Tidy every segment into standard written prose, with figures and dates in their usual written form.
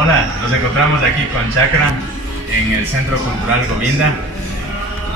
Hola, nos encontramos aquí con Chakra en el Centro Cultural Govinda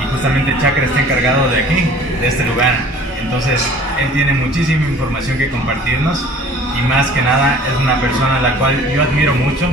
y justamente Chakra está encargado de aquí, de este lugar. Entonces, él tiene muchísima información que compartirnos y más que nada es una persona a la cual yo admiro mucho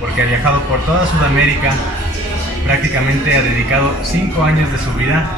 porque ha viajado por toda Sudamérica, prácticamente ha dedicado 5 años de su vida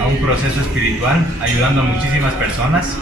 a un proceso espiritual, ayudando a muchísimas personas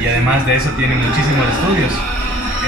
y además de eso tiene muchísimos estudios.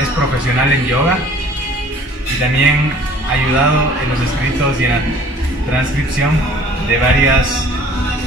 Es profesional en yoga y también ha ayudado en los escritos y en la transcripción de varias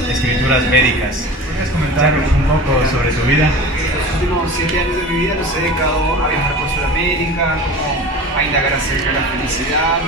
escrituras védicas. ¿Podrías comentar un poco sobre tu vida? Los últimos 7 años de mi vida los he dedicado a viajar por Sudamérica, como a indagar acerca de la felicidad.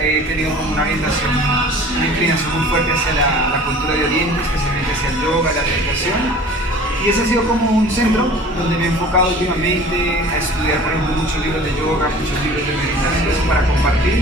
He tenido como una orientación, una inclinación muy fuerte hacia la cultura de Oriente, especialmente hacia el yoga, la meditación. Y ese ha sido como un centro donde me he enfocado últimamente a estudiar, por ejemplo, muchos libros de yoga, muchos libros de meditación para compartir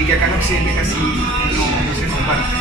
y que acá en Occidente casi no se comparte.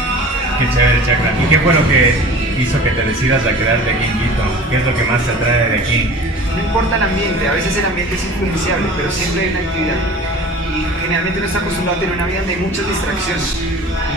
Qué chévere, Chakra. ¿Y qué fue lo que hizo que te decidas a quedarte aquí en Quito? ¿Qué es lo que más te atrae de aquí? No importa el ambiente, a veces el ambiente es influenciable, pero siempre hay una actividad. Y generalmente uno está acostumbrado a tener una vida de muchas distracciones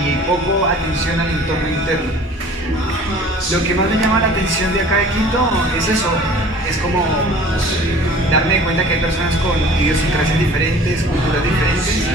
y poco atención al entorno interno. Lo que más me llama la atención de acá de Quito es eso, es como darme cuenta que hay personas con idiosincrasias diferentes, culturas diferentes.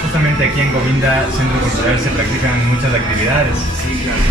Justamente aquí en Govinda, Centro Cultural, se practican muchas actividades. Sí, claro.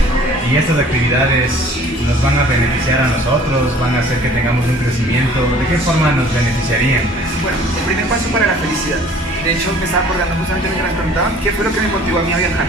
Y estas actividades nos van a beneficiar a nosotros, van a hacer que tengamos un crecimiento. ¿De qué forma nos beneficiarían? Bueno, el primer paso para la felicidad. De hecho, me estaba acordando justamente mientras preguntaban qué fue lo que me motivó a mí a viajar.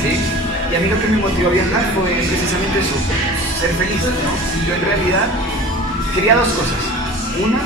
¿Sí? Y a mí lo que me motivó a viajar fue precisamente eso, ser feliz, ¿no? Yo en realidad quería 2 cosas. Una,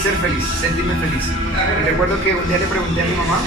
ser feliz, sentirme feliz. Y recuerdo que un día le pregunté a mi mamá,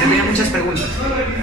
tenía muchas preguntas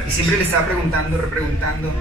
y siempre le estaba preguntando, repreguntando,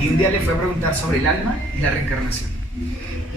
y un día le fue a preguntar sobre el alma y la reencarnación.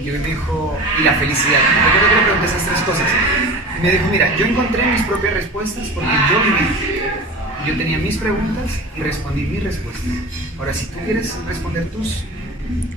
Y yo me dijo, y la felicidad. Recuerdo que le pregunté esas 3 cosas. Y me dijo, mira, yo encontré mis propias respuestas porque yo viví. Yo tenía mis preguntas y respondí mis respuestas. Ahora, si tú quieres responder tus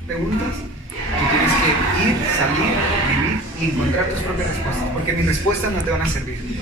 preguntas, tú tienes que ir, salir, vivir y encontrar tus propias respuestas, porque mis respuestas no te van a servir.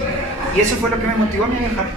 Y eso fue lo que me motivó a mí a viajar.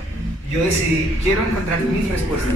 Yo decidí, quiero encontrar mis respuestas.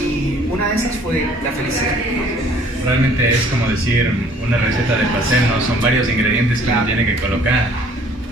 Y una de esas fue la felicidad, ¿no? Realmente es como decir una receta de pastel, ¿no? Son varios ingredientes que uno tiene que colocar.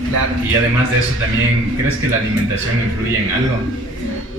Claro. Y además de eso también, ¿crees que la alimentación influye en algo?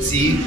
Sí.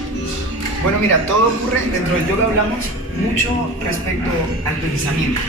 Bueno, mira, todo ocurre, dentro del yoga hablamos mucho respecto al pensamiento.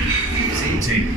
Sí.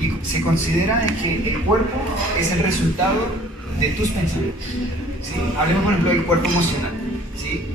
Y se considera de que el cuerpo es el resultado de tus pensamientos. ¿Sí? Hablemos, por ejemplo, del cuerpo emocional. ¿Sí?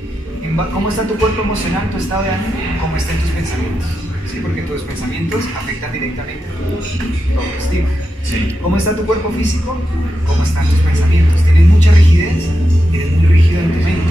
¿Cómo está tu cuerpo emocional, tu estado de ánimo? ¿Cómo están tus pensamientos? ¿Sí? Porque tus pensamientos afectan directamente tu autoestima. Sí. ¿Cómo está tu cuerpo físico? ¿Cómo están tus pensamientos? ¿Tienes mucha rigidez? ¿Eres muy rígido en tu mente?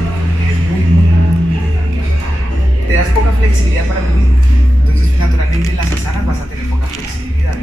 ¿Eres muy... ¿Te das poca flexibilidad para vivir? Entonces, naturalmente, en las asanas vas a tener poca flexibilidad.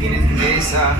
Tienes dureza,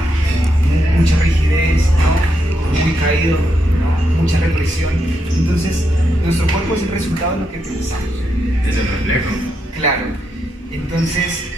mucha rigidez, ¿no? Muy caído, ¿no? Mucha represión. Entonces, nuestro cuerpo es el resultado de lo que pensamos. Es el reflejo. Claro. Entonces,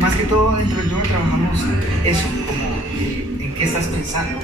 más que todo dentro del yoga trabajamos eso, como en qué estás pensando,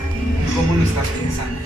cómo lo estás pensando,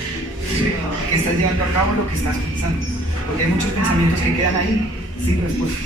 Sí. qué estás llevando a cabo lo que estás pensando, porque hay muchos pensamientos que quedan ahí sin respuesta.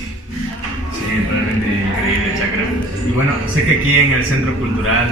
Sí, realmente increíble, Chakra. Y bueno, sé que aquí en el Centro Cultural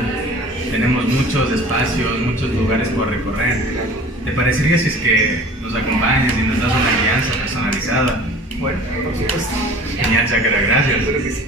tenemos muchos espacios, muchos lugares por recorrer. ¿Te parecería si es que nos acompañas y nos das una guianza personalizada? Bueno, por supuesto. Genial, Chakra, gracias. Espero que sí.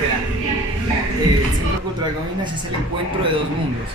Mira, el Centro Cultural Govinda es el encuentro de 2 mundos,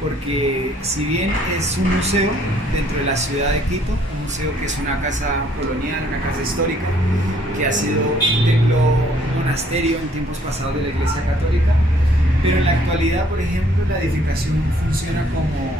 porque si bien es un museo dentro de la ciudad de Quito, un museo que es una casa colonial, una casa histórica, que ha sido un templo, un monasterio en tiempos pasados de la Iglesia Católica, pero en la actualidad, por ejemplo, la edificación funciona como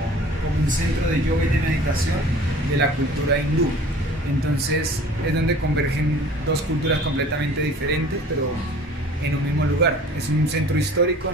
un centro de yoga y de meditación de la cultura hindú. Entonces es donde convergen 2 culturas completamente diferentes, pero en un mismo lugar. Es un centro histórico,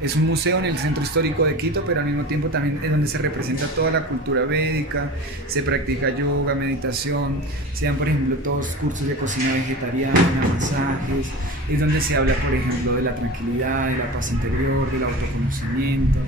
es un museo en el centro histórico de Quito, pero al mismo tiempo también es donde se representa toda la cultura védica, se practica yoga, meditación, se dan, por ejemplo, todos cursos de cocina vegetariana, masajes, es donde se habla, por ejemplo, de la tranquilidad, de la paz interior, del autoconocimiento.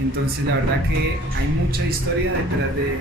Entonces la verdad que hay mucha historia detrás de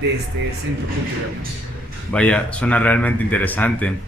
este centro cultural. Vaya, suena realmente interesante.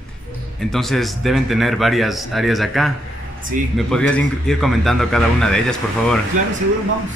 Entonces deben tener varias áreas acá. Sí. ¿Me podrías ir comentando cada una de ellas, por favor? Claro, seguro, vamos.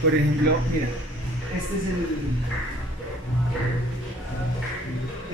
Por ejemplo, mira, este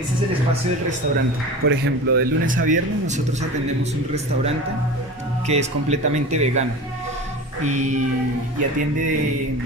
es el espacio del restaurante. Por ejemplo, de lunes a viernes nosotros atendemos un restaurante que es completamente vegano y atiende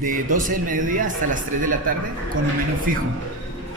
de 12 del mediodía hasta las 3 de la tarde con un menú fijo.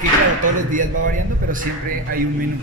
Que claro, todos los días va variando, pero siempre hay un menú.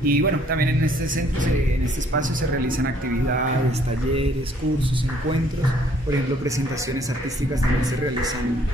Y bueno, también en este centro, en este espacio se realizan actividades, talleres, cursos, encuentros. Por ejemplo, presentaciones artísticas también se realizan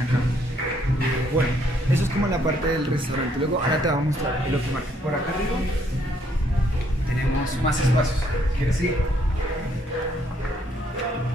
acá. Bueno, eso es como la parte del restaurante. Luego ahora te voy a mostrar el otro marco. Por acá arriba tenemos más espacios. ¿Quieres ir?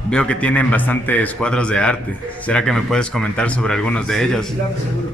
Veo que tienen bastantes cuadros de arte. ¿Será que me puedes comentar sobre algunos de ellos? Claro, seguro.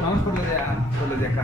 Vamos por los de acá.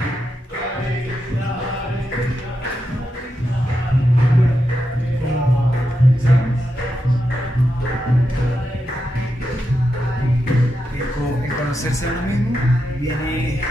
El conocerse a uno mismo viene...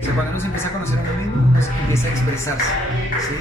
O sea, cuando uno se empieza a conocer a uno mismo, uno se empieza a expresarse, ¿sí?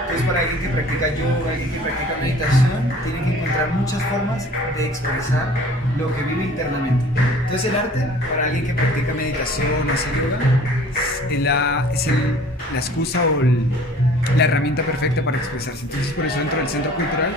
Entonces, para alguien que practica yoga, alguien que practica meditación, tiene que encontrar muchas formas de expresar lo que vive internamente. Entonces, el arte, para alguien que practica meditación o hace yoga, es la excusa o la herramienta perfecta para expresarse. Entonces, por eso dentro del centro cultural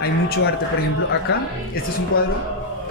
hay mucho arte. Por ejemplo, acá, este es un cuadro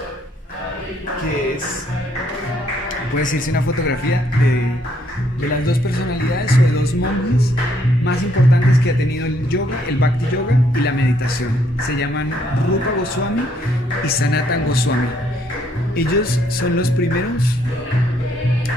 que puede decirse una fotografía de las dos personalidades o de dos monjes más importantes que ha tenido el yoga, el Bhakti Yoga y la meditación. Se llaman Rupa Goswami y Sanatan Goswami. Ellos son los primeros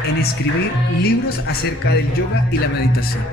en escribir libros acerca del yoga y la meditación.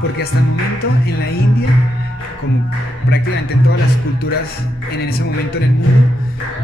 Porque hasta el momento en la India, como prácticamente en todas las culturas en ese momento en el mundo,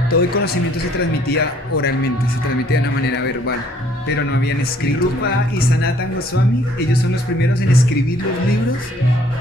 todo el conocimiento se transmitía oralmente, se transmitía de una manera verbal, pero no habían escrito. Rupa y Sanatan Goswami, ellos son los primeros en escribir los libros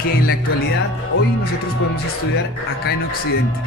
que en la actualidad hoy nosotros podemos estudiar acá en Occidente.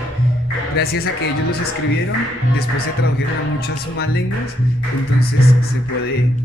Gracias a que ellos los escribieron, después se tradujeron a muchas más lenguas, entonces se pueden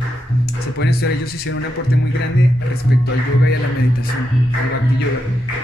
estudiar. Ellos hicieron un aporte muy grande respecto al yoga y a la meditación, al Bhakti Yoga.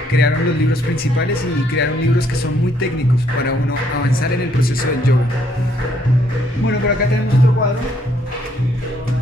Crearon los libros principales y crearon libros que son muy técnicos para uno avanzar en el proceso del yoga. Bueno, por acá tenemos otro cuadro.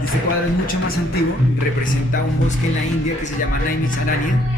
Este cuadro es mucho más antiguo, representa un bosque en la India que se llama Naimisaranya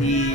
y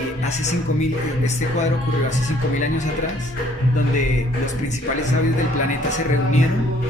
este cuadro ocurrió hace 5.000 años atrás, donde los principales sabios del planeta se reunieron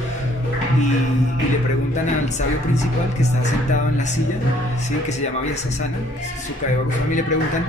y le preguntan al sabio principal que está sentado en la silla, ¿sí? Que se llama Vyasasana, Sukadeva Goswami, le preguntan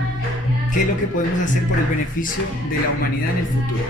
qué es lo que podemos hacer por el beneficio de la humanidad en el futuro,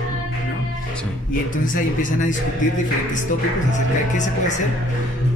¿no? Sí. Y entonces ahí empiezan a discutir diferentes tópicos acerca de qué se puede hacer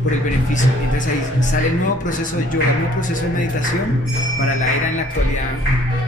por el beneficio. Entonces ahí sale el nuevo proceso de yoga, el nuevo proceso de meditación para la era en la actualidad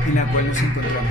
en la cual nos encontramos.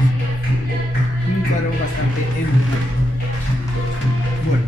Un cuadro bastante emblemático. Bueno,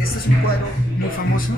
este es un cuadro muy famoso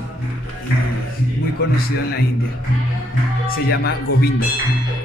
y muy conocido en la India. Se llama Govinda.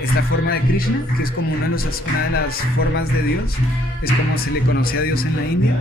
Esta forma de Krishna, que es como una de las formas de Dios, es como se le conoce a Dios en la India.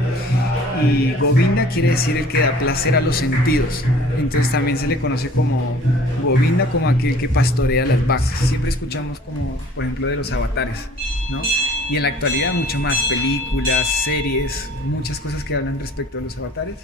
Y Govinda quiere decir el que da placer a los sentidos. Entonces también se le conoce como Govinda, como aquel que pastorea las vacas. Siempre escuchamos como, por ejemplo, de los avatares, ¿no? Y en la actualidad mucho más, películas, series, muchas cosas que hablan respecto a los avatares.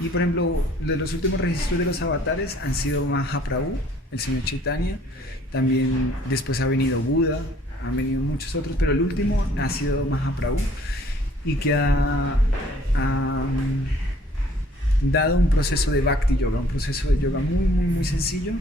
Y por ejemplo, los últimos registros de los avatares han sido Mahaprabhu, el señor Chaitanya, también después ha venido Buda, han venido muchos otros, pero el último ha sido Mahaprabhu y que ha dado un proceso de Bhakti Yoga, un proceso de yoga muy, muy, muy sencillo,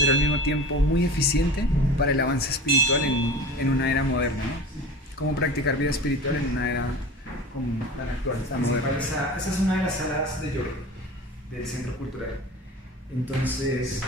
pero al mismo tiempo muy eficiente para el avance espiritual en una era moderna, ¿no? Cómo practicar vida espiritual en una era como tan actual, tan moderna. Esa es una de las salas de yoga del centro cultural. Entonces,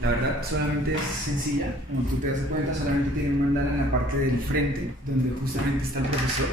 la verdad solamente es sencilla, como tú te das cuenta, solamente tiene un mandala en la parte del frente donde justamente está el profesor,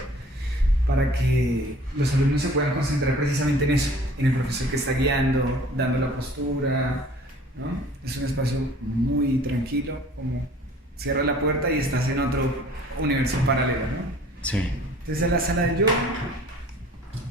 para que los alumnos se puedan concentrar precisamente en eso, en el profesor que está guiando, dando la postura, ¿no? Es un espacio muy tranquilo, como cierras la puerta y estás en otro universo paralelo, ¿no? Sí. Entonces es la sala de yoga.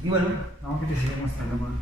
Y bueno, vamos a que te siga mostrando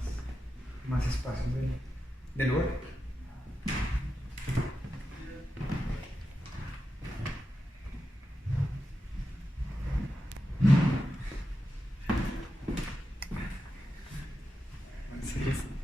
más espacios del lugar.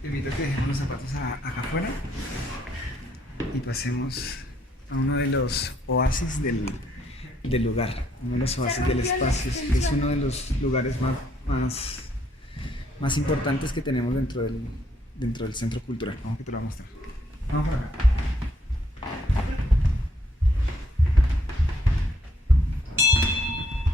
Te invito a que dejemos los zapatos acá afuera y pasemos a uno de los oasis del lugar, uno de los oasis del espacio, que es uno de los lugares más importantes que tenemos dentro del centro cultural. Vamos que te lo voy a mostrar. Vamos por acá.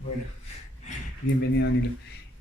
Bueno, bienvenido, Danilo.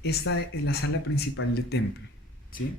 Esta es la sala principal del templo, ¿sí?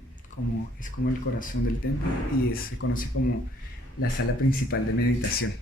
Es como el corazón del templo y se conoce como la sala principal de meditación.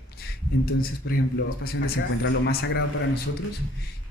Entonces, por ejemplo, es un espacio donde se encuentra lo más sagrado para nosotros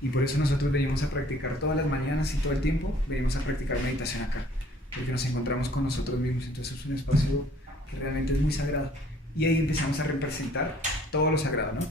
y por eso nosotros venimos a practicar todas las mañanas y todo el tiempo, venimos a practicar meditación acá, porque nos encontramos con nosotros mismos. Entonces es un espacio que realmente es muy sagrado y ahí empezamos a representar todo lo sagrado, ¿no?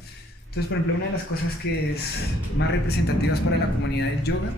Entonces, por ejemplo, una de las cosas que es más representativas para la comunidad del yoga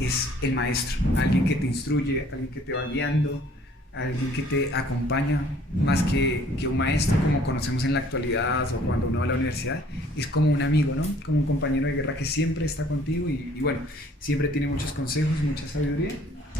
es el maestro, alguien que te instruye, alguien que te va guiando, alguien que te acompaña, más que un maestro como conocemos en la actualidad o cuando uno va a la universidad, es como un amigo, ¿no? Como un compañero de guerra que siempre está contigo y bueno, siempre tiene muchos consejos, mucha sabiduría.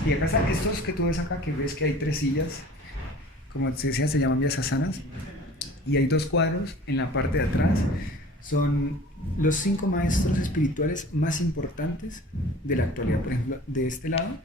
Y acá están estos que tú ves acá, que ves que hay 3 sillas, como se decía, se llaman vyasasanas, y hay 2 cuadros en la parte de atrás. Son los 5 maestros espirituales más importantes de la actualidad. Por ejemplo, de este lado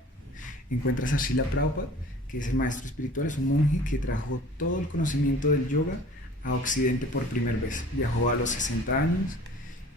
encuentras a Srila Prabhupada, que es el maestro espiritual, es un monje que trajo todo el conocimiento del yoga a Occidente por primera vez. Viajó a los 60 años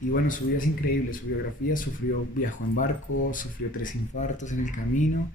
y bueno, su vida es increíble, su biografía, viajó en barco, sufrió 3 infartos en el camino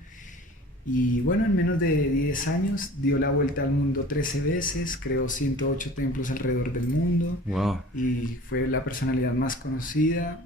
y bueno, en menos de 10 años dio la vuelta al mundo 13 veces, creó 108 templos alrededor del mundo. Wow. Y fue la personalidad más conocida,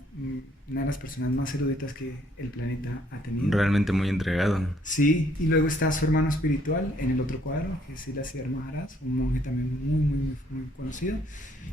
una de las personas más eruditas que el planeta ha tenido. Realmente muy entregado. Sí, y luego está su hermano espiritual en el otro cuadro, que es Siddhar Maharaj, un monje también muy conocido.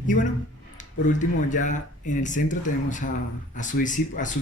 Y bueno, por último, ya en el centro tenemos a sus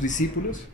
discípulos,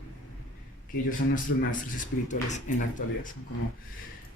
que ellos son nuestros maestros espirituales en la actualidad. Son como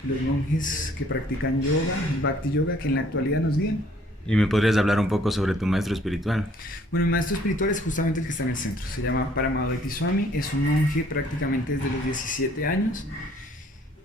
los monjes que practican yoga, bhakti yoga, que en la actualidad nos guían. ¿Y me podrías hablar un poco sobre tu maestro espiritual? Bueno, mi maestro espiritual es justamente el que está en el centro. Se llama Paramadvaiti Swami, es un monje prácticamente desde los 17 años.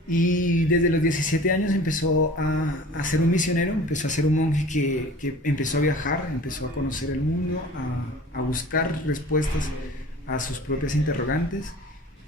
Y desde los 17 años empezó a ser un misionero, empezó a ser un monje que empezó a viajar, empezó a conocer el mundo, a buscar respuestas a sus propias interrogantes.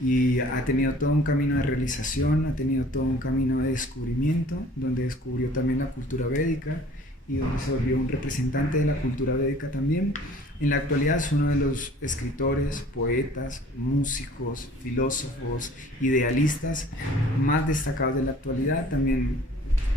Y ha tenido todo un camino de realización, ha tenido todo un camino de descubrimiento, donde descubrió también la cultura védica y donde se volvió un representante de la cultura védica también. En la actualidad es uno de los escritores, poetas, músicos, filósofos, idealistas más destacados de la actualidad. También,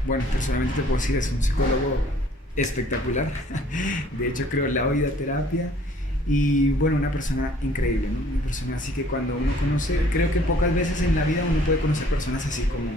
bueno, personalmente te puedo decir, es un psicólogo espectacular. De hecho, creó la Oida terapia. Y bueno, una persona increíble, ¿no? Una persona así que cuando uno conoce, creo que pocas veces en la vida uno puede conocer personas así como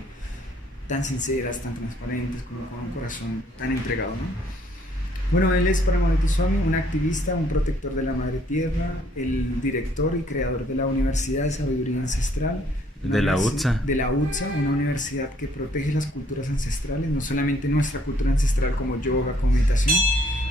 tan sinceras, tan transparentes, como con un corazón tan entregado, ¿no? Bueno, él es Paramadvaiti Swami, un activista, un protector de la Madre Tierra, el director y creador de la Universidad de Sabiduría Ancestral. De la UTSA. De la UTSA, una universidad que protege las culturas ancestrales, no solamente nuestra cultura ancestral como yoga, como meditación,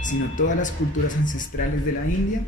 sino todas las culturas ancestrales de la India.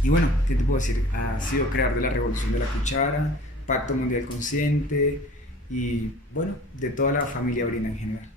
Y bueno, ¿qué te puedo decir? Ha sido creador de la Revolución de la Cuchara, Pacto Mundial Consciente y bueno, de toda la familia Brina en general.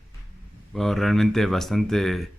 Wow, realmente bastante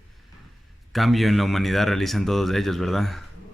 cambio en la humanidad realizan todos ellos, ¿verdad?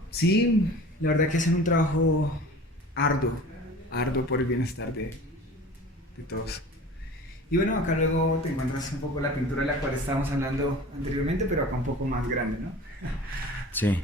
Sí, la verdad que hacen un trabajo arduo por el bienestar de todos. Y bueno, acá luego te encuentras un poco la pintura de la cual estábamos hablando anteriormente, pero acá un poco más grande, ¿no? Sí.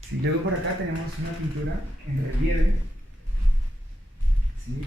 Sí, luego por acá tenemos una pintura en relieve, ¿sí?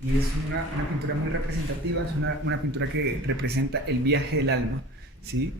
Y es una pintura muy representativa, es una pintura que representa el viaje del alma, ¿sí?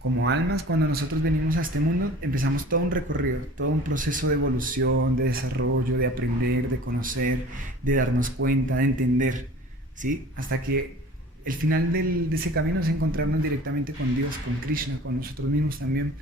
como almas, cuando nosotros venimos a este mundo, empezamos todo un recorrido, todo un proceso de evolución, de desarrollo, de aprender, de conocer, de darnos cuenta, de entender, ¿sí? Hasta que el final de ese camino es encontrarnos directamente con Dios, con Krishna, con nosotros mismos también,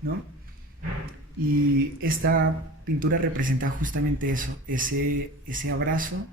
¿no? Y esta pintura representa justamente eso, ese abrazo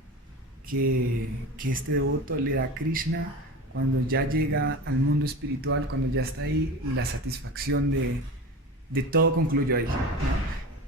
que este devoto le da a Krishna cuando ya llega al mundo espiritual, cuando ya está ahí, y la satisfacción de todo concluyó ahí, ¿no?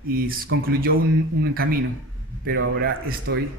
Y concluyó un camino, pero ahora estoy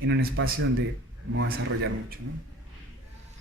en un espacio donde me voy a desarrollar mucho, ¿no?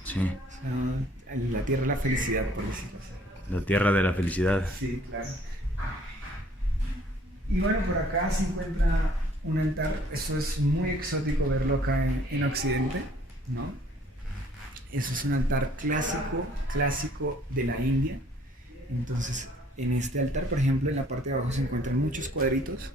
Sí. O sea, la tierra de la felicidad, por decirlo así. La tierra de la felicidad. Sí, claro. Y bueno, por acá se encuentra un altar. Eso es muy exótico verlo acá en Occidente, ¿no? Eso es un altar clásico de la India. Entonces, en este altar, por ejemplo, en la parte de abajo se encuentran muchos cuadritos.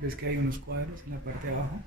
¿Ves que hay unos cuadros en la parte de abajo?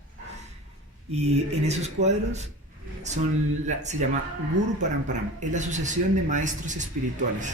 Y en esos cuadros se llama Guru Paramparam. Es la sucesión de maestros espirituales.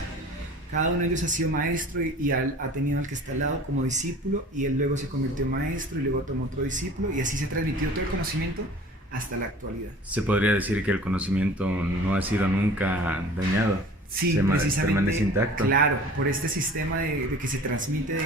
Cada uno de ellos ha sido maestro y ha tenido al que está al lado como discípulo, y él luego se convirtió en maestro y luego tomó otro discípulo, y así se transmitió todo el conocimiento hasta la actualidad. Se podría decir que el conocimiento no ha sido nunca dañado. Sí, precisamente, permanece intacto. Claro, por este sistema de que se transmite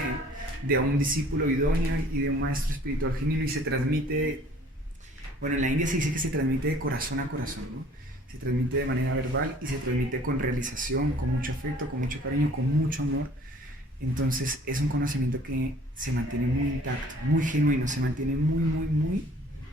de un discípulo idóneo y de un maestro espiritual genuino, y se transmite, bueno, en la India se dice que se transmite de corazón a corazón, ¿no? Se transmite de manera verbal y se transmite con realización, con mucho afecto, con mucho cariño, con mucho amor. Entonces es un conocimiento que se mantiene muy intacto, muy genuino, se mantiene muy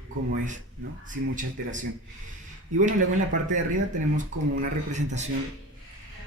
como es, ¿no? Sin mucha alteración. Y bueno, luego en la parte de arriba tenemos como una representación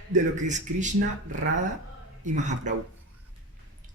de lo que es Krishna, Radha y Mahaprabhu.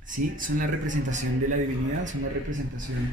¿Sí? Son la representación de la divinidad, son la representación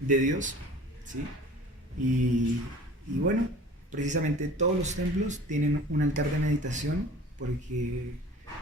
de Dios, ¿sí? Y bueno, precisamente todos los templos tienen un altar de meditación, porque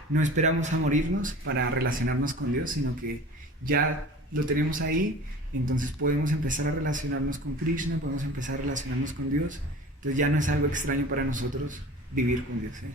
no esperamos a morirnos para relacionarnos con Dios, sino que ya lo tenemos ahí. Entonces podemos empezar a relacionarnos con Krishna, podemos empezar a relacionarnos con Dios. Entonces ya no es algo extraño para nosotros vivir con Dios, ¿eh?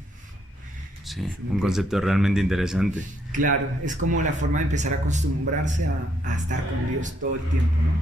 Sí, un concepto realmente interesante. Claro, es como la forma de empezar a acostumbrarse a estar con Dios todo el tiempo, ¿no?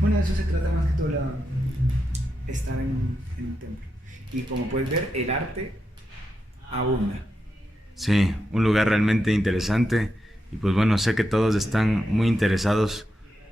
Bueno, de eso se trata más que todo, estar en un templo. Y como puedes ver, el arte abunda. Sí, un lugar realmente interesante. Y pues bueno, sé que todos están muy interesados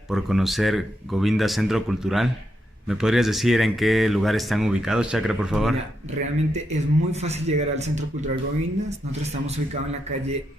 por conocer Govinda Centro Cultural. ¿Me podrías decir en qué lugar están ubicados, Chakra, por favor? Mira, realmente es muy fácil llegar al Centro Cultural Govindas. Nosotros estamos ubicados en la calle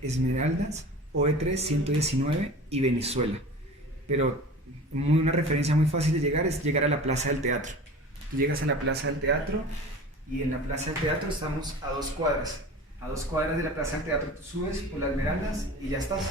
Esmeraldas, OE3 119 y Venezuela. Pero una referencia muy fácil de llegar es llegar a la Plaza del Teatro. Tú llegas a la Plaza del Teatro, y en la Plaza del Teatro estamos a 2 cuadras. A 2 cuadras de la Plaza del Teatro tú subes por las Esmeraldas y ya estás.